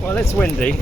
Well, it's windy.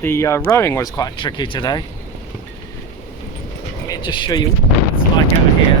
The rowing was quite tricky today. Let me just show you what it's like out here.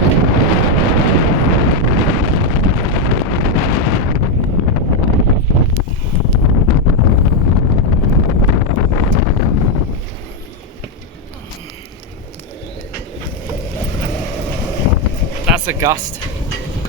That's a gust.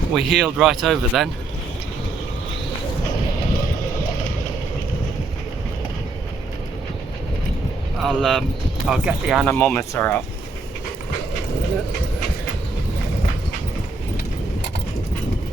We heeled right over then. I'll get the anemometer out.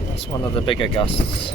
That's one of the bigger gusts.